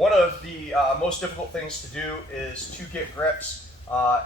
one of the most difficult things to do is to get grips.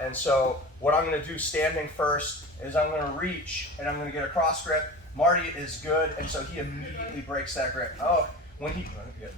And so what I'm going to do standing first is I'm going to reach and I'm going to get a cross grip. Marty is good, and so he immediately breaks that grip. Oh, when he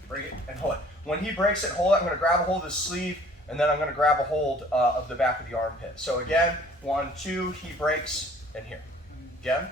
break it and hold it. When he breaks it, hold it. I'm going to grab a hold of his sleeve, and then I'm going to grab a hold of the back of the armpit. So again, 1, 2, he breaks, and here. Again,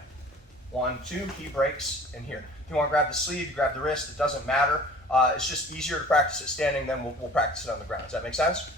1, 2, he breaks, and here. If you want to grab the sleeve, you grab the wrist. It doesn't matter. It's just easier to practice it standing, then we'll practice it on the ground. Does that make sense?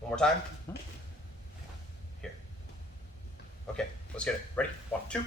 One more time. Here. Okay, let's get it. Ready? 1, 2.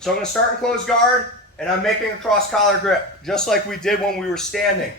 So I'm going to start in closed guard, and I'm making a cross collar grip, just like we did when we were standing.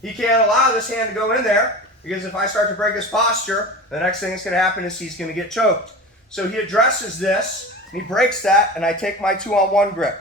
He can't allow this hand to go in there, because if I start to break his posture, the next thing that's going to happen is he's going to get choked. So he addresses this, and he breaks that, and I take my 2-on-1 grip.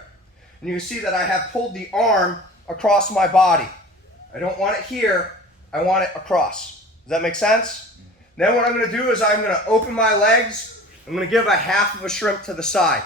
And you can see that I have pulled the arm across my body. I don't want it here, I want it across. Does that make sense? Then what I'm going to do is I'm going to open my legs. I'm going to give a half of a shrimp to the side.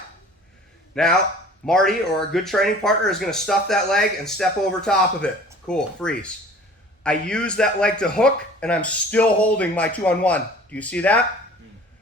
Now, Marty, or a good training partner, is going to stuff that leg and step over top of it. Cool, freeze. I use that leg to hook, and I'm still holding my 2-on-1. Do you see that?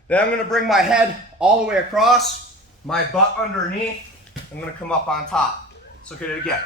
Then I'm going to bring my head all the way across, my butt underneath. I'm going to come up on top. Let's look at it again.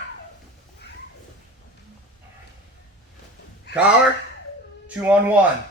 Collar, 2-on-1.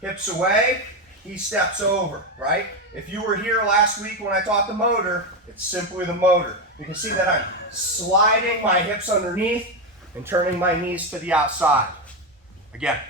Hips away, he steps over, right? If you were here last week when I taught the motor, it's simply the motor. You can see that I'm sliding my hips underneath and turning my knees to the outside. Again.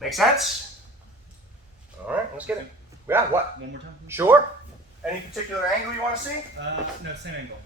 Make sense? All right, let's get it. Yeah, what? One more time. Sure. Any particular angle you want to see? No, same angle.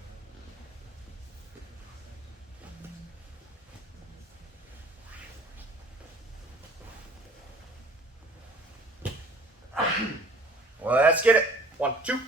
Well, let's get it. 1, 2.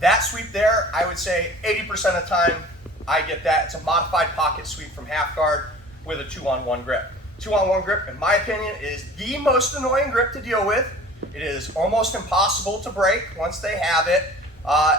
That sweep there, I would say 80% of the time I get that. It's a modified pocket sweep from half guard with a 2-on-1 grip. 2-on-1 grip, in my opinion, is the most annoying grip to deal with. It is almost impossible to break once they have it,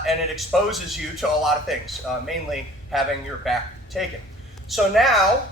and it exposes you to a lot of things, mainly having your back taken. So now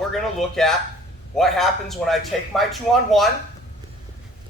we're going to look at what happens when I take my 2-on-1.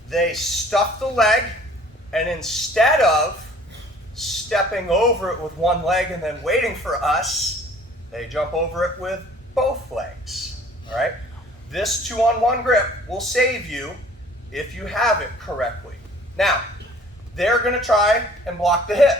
They stuff the leg, and instead of stepping over it with one leg and then waiting for us, they jump over it with both legs. All right? This 2-on-1 grip will save you if you have it correctly. Now, they're going to try and block the hip.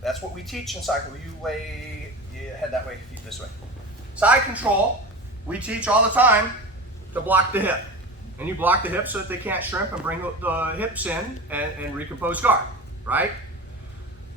That's what we teach in cycle. You lay your head that way, feet this way. Side control, we teach all the time to block the hip. And you block the hip so that they can't shrimp and bring the hips in and recompose guard, right?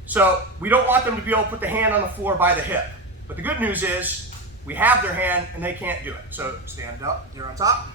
So we don't want them to be able to put the hand on the floor by the hip. But the good news is we have their hand and they can't do it. So stand up, you're on top.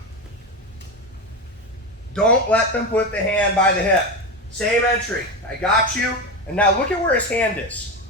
Don't let them put the hand by the hip. Same entry. I got you. And now look at where his hand is.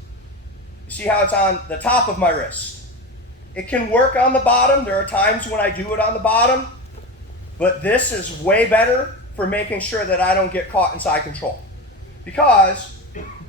You see how it's on the top of my wrist? It can work on the bottom. There are times when I do it on the bottom. But this is way better for making sure that I don't get caught in side control. Because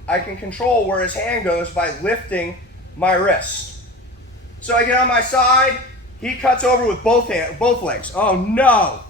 I can control where his hand goes by lifting my wrist. So I get on my side. He cuts over with both legs. Oh no!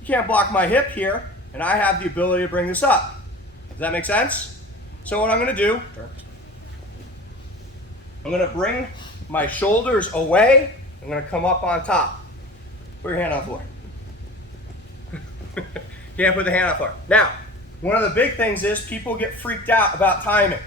You can't block my hip here, and I have the ability to bring this up. Does that make sense? So what I'm going to do, I'm going to bring my shoulders away. I'm going to come up on top. Put your hand on the floor. Can't put the hand on the floor. Now, one of the big things is people get freaked out about timing.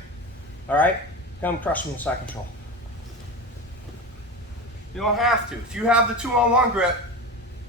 All right? Come crush me in side control. You don't have to. If you have the 2-on-1 grip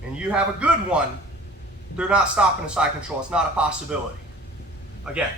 and you have a good one, they're not stopping the side control. It's not a possibility. Again.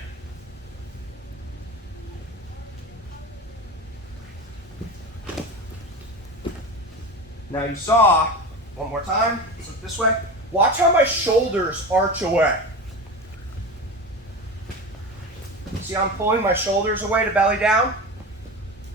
Now you saw, one more time, let's look this way. Watch how my shoulders arch away. See how I'm pulling my shoulders away to belly down?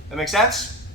That make sense?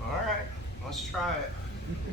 All right, let's try it.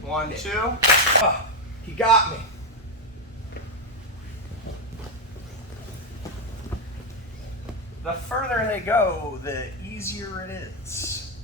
1, 2. Oh, he got me. the further they go, the easier it is.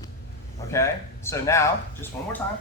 Okay? So now, just one more time.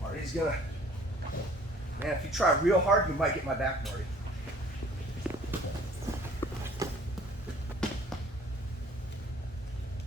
Marty's gonna, man, if you try real hard, you might get my back, Marty.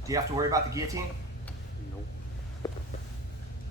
Do you have to worry about the guillotine? Nope.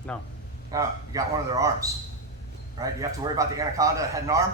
No. No, you got one of their arms, right? You have to worry about the anaconda head and arm?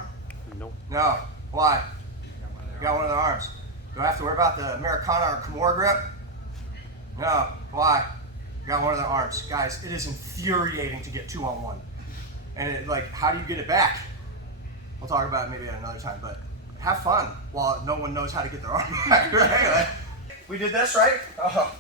Nope. No. Why? You got one of their arms. Do I have to worry about the Americana or Kimura grip? No. Why? You got one of their arms. Guys, it is infuriating to get 2-on-1. And it, like, how do you get it back? We'll talk about it maybe at another time, but have fun while no one knows how to get their arm back, right? Like, we did this, right? Oh.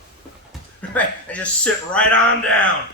Right. And just sit right on down.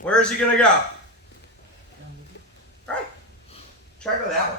Where is he gonna go? Right. Try to go that way.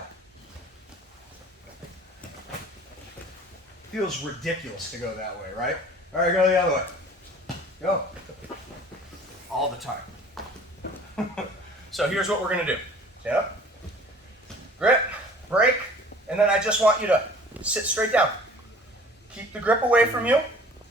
Feels ridiculous to go that way, right? All right, go the other way. Go. All the time. So here's what we're gonna do. Stand up, grip, break, and then I just want you to sit straight down. Keep the grip away from you,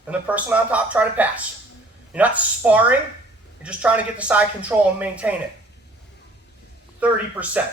and the person on top try to pass. You're not sparring, you're just trying to get the side control and maintain it. 30%. Does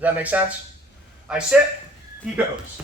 that make sense? I sit, he goes.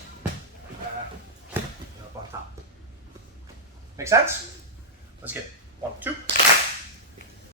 Up on top. Make sense? Let's get it. 1, 2.